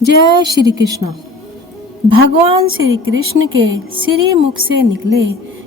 जय श्री कृष्ण। भगवान श्री कृष्ण के श्री मुख से निकले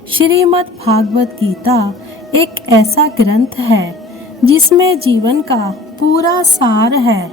श्रीमद् भागवत गीता एक ऐसा ग्रंथ है जिसमें जीवन का पूरा सार है।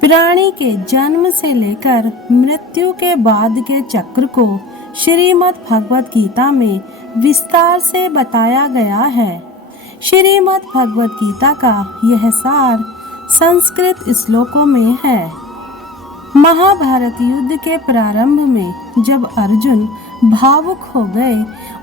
प्राणी के जन्म से लेकर मृत्यु के बाद के चक्र को श्रीमद् भागवत गीता में विस्तार से बताया गया है। श्रीमद् भागवत गीता का यह सार संस्कृत श्लोकों में है। महाभारत युद्ध के प्रारंभ में जब अर्जुन भावुक हो गए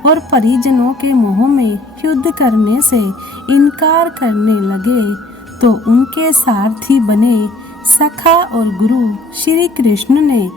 और परिजनों के मोह में युद्ध करने से इनकार करने लगे तो उनके सारथी बने सखा और गुरु श्री कृष्ण ने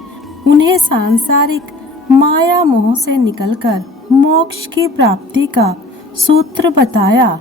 उन्हें सांसारिक माया मोह से निकलकर मोक्ष की प्राप्ति का सूत्र बताया,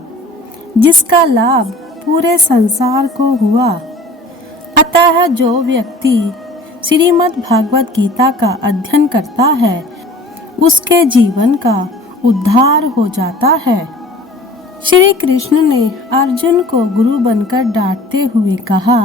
जिसका लाभ पूरे संसार को हुआ। अतः जो व्यक्ति श्रीमद् भागवत गीता का अध्ययन करता है उसके जीवन का उद्धार हो जाता है। श्री कृष्ण ने अर्जुन को गुरु बनकर डांटते हुए कहा,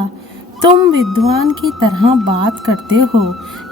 तुम विद्वान की तरह बात करते हो,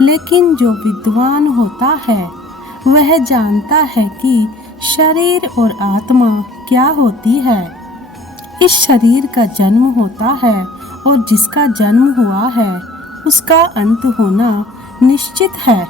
लेकिन जो विद्वान होता है वह जानता है कि शरीर और आत्मा क्या होती है। इस शरीर का जन्म होता है और जिसका जन्म हुआ है उसका अंत होना निश्चित है,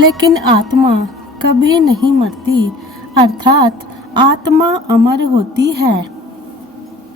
लेकिन आत्मा कभी नहीं मरती, अर्थात आत्मा अमर होती है।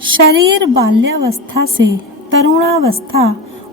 शरीर बाल्यावस्था से तरुणावस्था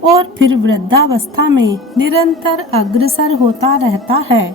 और फिर वृद्धावस्था में निरंतर अग्रसर होता रहता है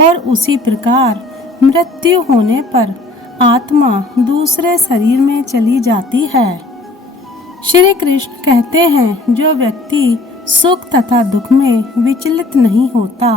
और उसी प्रकार मृत्यु होने पर आत्मा दूसरे शरीर में चली जाती है। श्री कृष्ण कहते हैं, जो व्यक्ति सुख तथा दुख में विचलित नहीं होता,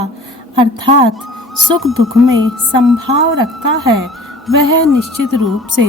अर्थात सुख दुख में संभाव रखता है, वह निश्चित रूप से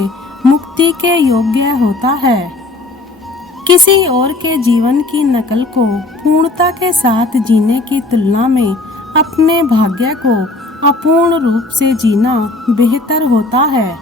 मुक्ति के योग्य होता है। किसी और के जीवन की नकल को पूर्णता के साथ जीने की तुलना में अपने भाग्य को अपूर्ण रूप से जीना बेहतर होता है।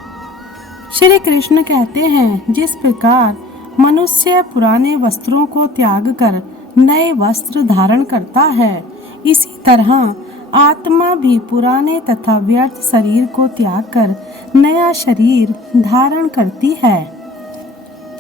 श्री कृष्ण कहते हैं, जिस प्रकार मनुष्य पुराने वस्त्रों को त्याग कर नए वस्त्र धारण करता है, इसी तरह आत्मा भी पुराने तथा व्यर्थ शरीर को त्याग कर नया शरीर धारण करती है।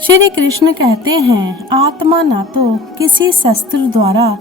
श्री कृष्ण कहते हैं, आत्मा ना तो किसी शस्त्र द्वारा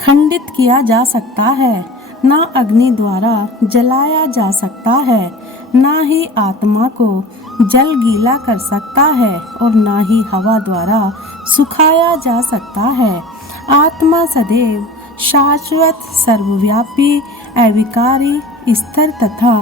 खंडित किया जा सकता है, ना अग्नि द्वारा जलाया जा सकता है, ना ही आत्मा को जल गीला कर सकता है और ना ही हवा द्वारा सुखाया जा सकता है। आत्मा सदैव शाश्वत, सर्वव्यापी, अविकारी, स्थिर तथा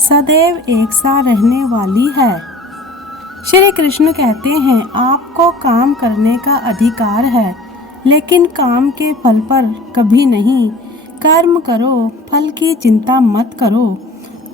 सदैव एक सा रहने वाली है। श्री कृष्ण कहते हैं, आपको काम करने का अधिकार है, लेकिन काम के फल पर कभी नहीं। कर्म करो, फल की चिंता मत करो।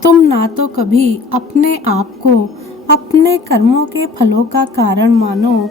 तुम ना तो कभी अपने आप को अपने कर्मों के फलों का कारण मानो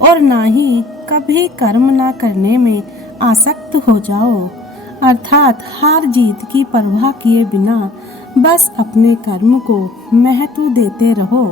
और ना ही कभी कर्म ना करने में आसक्त हो जाओ, अर्थात हार जीत की परवाह किए बिना बस अपने कर्म को महत्व देते रहो।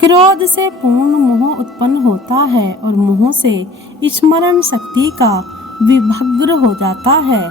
क्रोध से पूर्ण मोह उत्पन्न होता है और मोह से स्मरण शक्ति का विभग्र हो जाता है।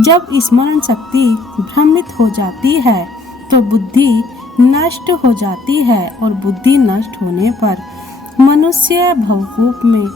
जब स्मरण शक्ति भ्रमित हो जाती है तो बुद्धि नष्ट हो जाती है और बुद्धि नष्ट होने पर मनुष्य भवकूप में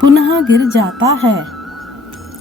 पुनः गिर जाता है।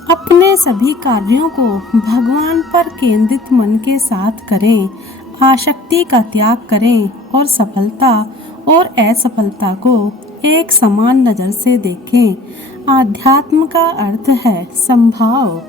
अपने सभी कार्यों को भगवान पर केंद्रित मन के साथ करें, आसक्ति का त्याग करें और सफलता और असफलता को एक समान नज़र से देखें। आध्यात्म का अर्थ है संभाव।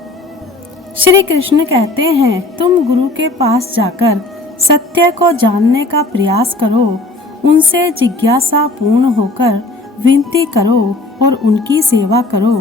श्री कृष्ण कहते हैं, तुम गुरु के पास जाकर सत्य को जानने का प्रयास करो, उनसे जिज्ञासा पूर्ण होकर विनती करो और उनकी सेवा करो।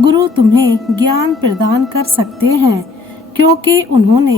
गुरु तुम्हें ज्ञान प्रदान कर सकते हैं, क्योंकि उन्होंने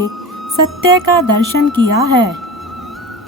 सत्य का दर्शन किया है।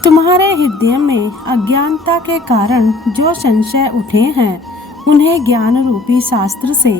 तुम्हारे हृदय में अज्ञानता के कारण जो संशय उठे हैं, उन्हें ज्ञान रूपी शास्त्र से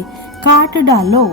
काट डालो।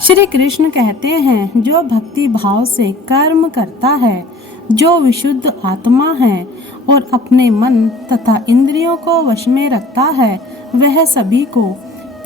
श्री कृष्ण कहते हैं, जो भक्ति भाव से कर्म करता है, जो विशुद्ध आत्मा है और अपने मन तथा इंद्रियों को वश में रखता है, वह सभी को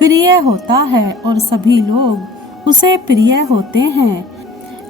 प्रिय होता है और सभी लोग उसे प्रिय होते हैं।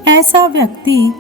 ऐसा व्यक्ति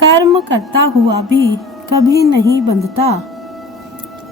कर्म करता हुआ भी कभी नहीं बंधता।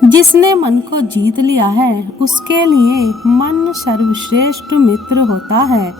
जिसने मन को जीत लिया है उसके लिए मन सर्वश्रेष्ठ मित्र होता है,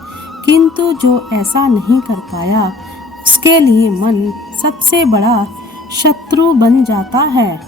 किंतु जो ऐसा नहीं कर पाया उसके लिए मन सबसे बड़ा शत्रु बन जाता है।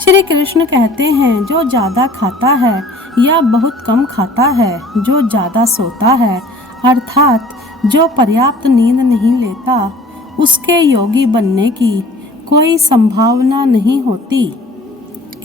श्री कृष्ण कहते हैं, जो ज़्यादा खाता है या बहुत कम खाता है, जो ज़्यादा सोता है अर्थात जो पर्याप्त नींद नहीं लेता, उसके योगी बनने की कोई संभावना नहीं होती।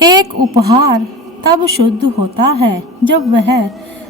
एक उपहार तब शुद्ध होता है जब वह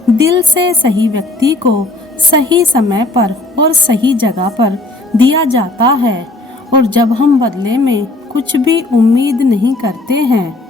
दिल से सही व्यक्ति को सही समय पर और सही जगह पर दिया जाता है, और जब हम बदले में कुछ भी उम्मीद नहीं करते हैं।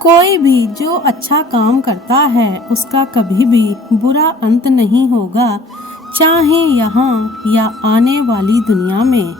कोई भी जो अच्छा काम करता है उसका कभी भी बुरा अंत नहीं होगा, चाहे यहाँ या आने वाली दुनिया में।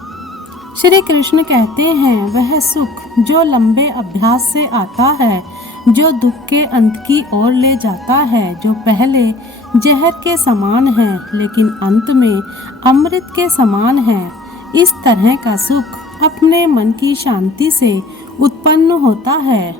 श्री कृष्ण कहते हैं, वह सुख जो लंबे अभ्यास से आता है, जो दुख के अंत की ओर ले जाता है, जो पहले जहर के समान है लेकिन अंत में अमृत के समान है, इस तरह का सुख अपने मन की शांति से उत्पन्न होता है।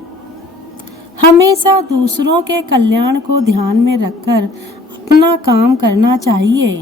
हमेशा दूसरों के कल्याण को ध्यान में रखकर अपना काम करना चाहिए।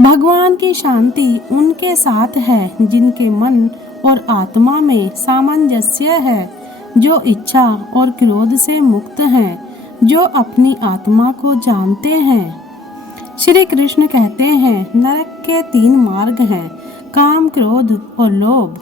भगवान की शांति उनके साथ है जिनके मन और आत्मा में सामंजस्य है, जो इच्छा और क्रोध से मुक्त हैं, जो अपनी आत्मा को जानते हैं। श्री कृष्ण कहते हैं, नरक के 3 मार्ग हैं, काम, क्रोध और लोभ।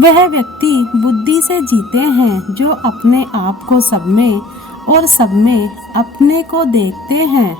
वह व्यक्ति बुद्धि से जीते हैं जो अपने आप को सब में और सब में अपने को देखते हैं।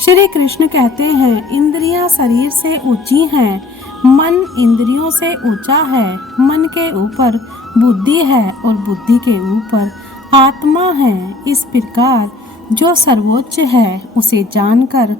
श्री कृष्ण कहते हैं, इंद्रियां शरीर से ऊंची हैं, मन इंद्रियों से ऊंचा है। मन के ऊपर बुद्धि है और बुद्धि के ऊपर आत्मा है। इस प्रकार जो सर्वोच्च है उसे जानकर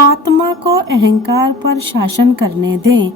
आत्मा को अहंकार पर शासन करने दें।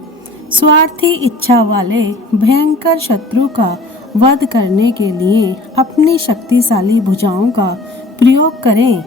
स्वार्थी इच्छा वाले भयंकर शत्रु का वध करने के लिए अपनी शक्तिशाली भुजाओं का प्रयोग करें।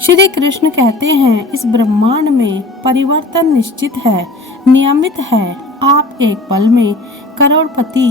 श्री कृष्ण कहते हैं, इस ब्रह्मांड में परिवर्तन निश्चित है, नियमित है। आप एक पल में करोड़पति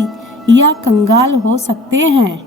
या कंगाल हो सकते हैं।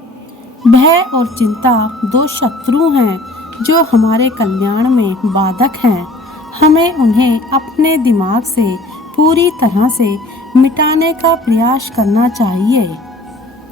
भय और चिंता 2 शत्रु हैं जो हमारे कल्याण में बाधक हैं। हमें उन्हें अपने दिमाग से पूरी तरह से मिटाने का प्रयास करना चाहिए।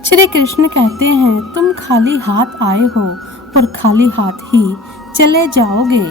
श्री कृष्ण कहते हैं, तुम खाली हाथ आए हो और खाली हाथ ही चले जाओगे।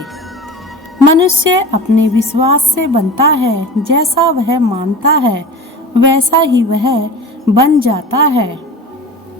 मनुष्य अपने विश्वास से बनता है, जैसा वह मानता है वैसा ही वह बन जाता है।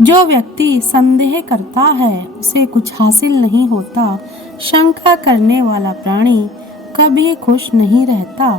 जो व्यक्ति संदेह करता है उसे कुछ हासिल नहीं होता। शंका करने वाला प्राणी कभी खुश नहीं रहता।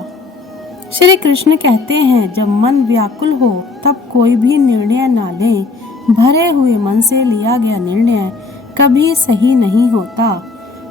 श्री कृष्ण कहते हैं, जब मन व्याकुल हो तब कोई भी निर्णय ना लें। भरे हुए मन से लिया गया निर्णय कभी सही नहीं होता।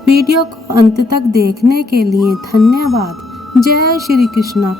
वीडियो को अंत तक देखने के लिए धन्यवाद। जय श्री कृष्ण।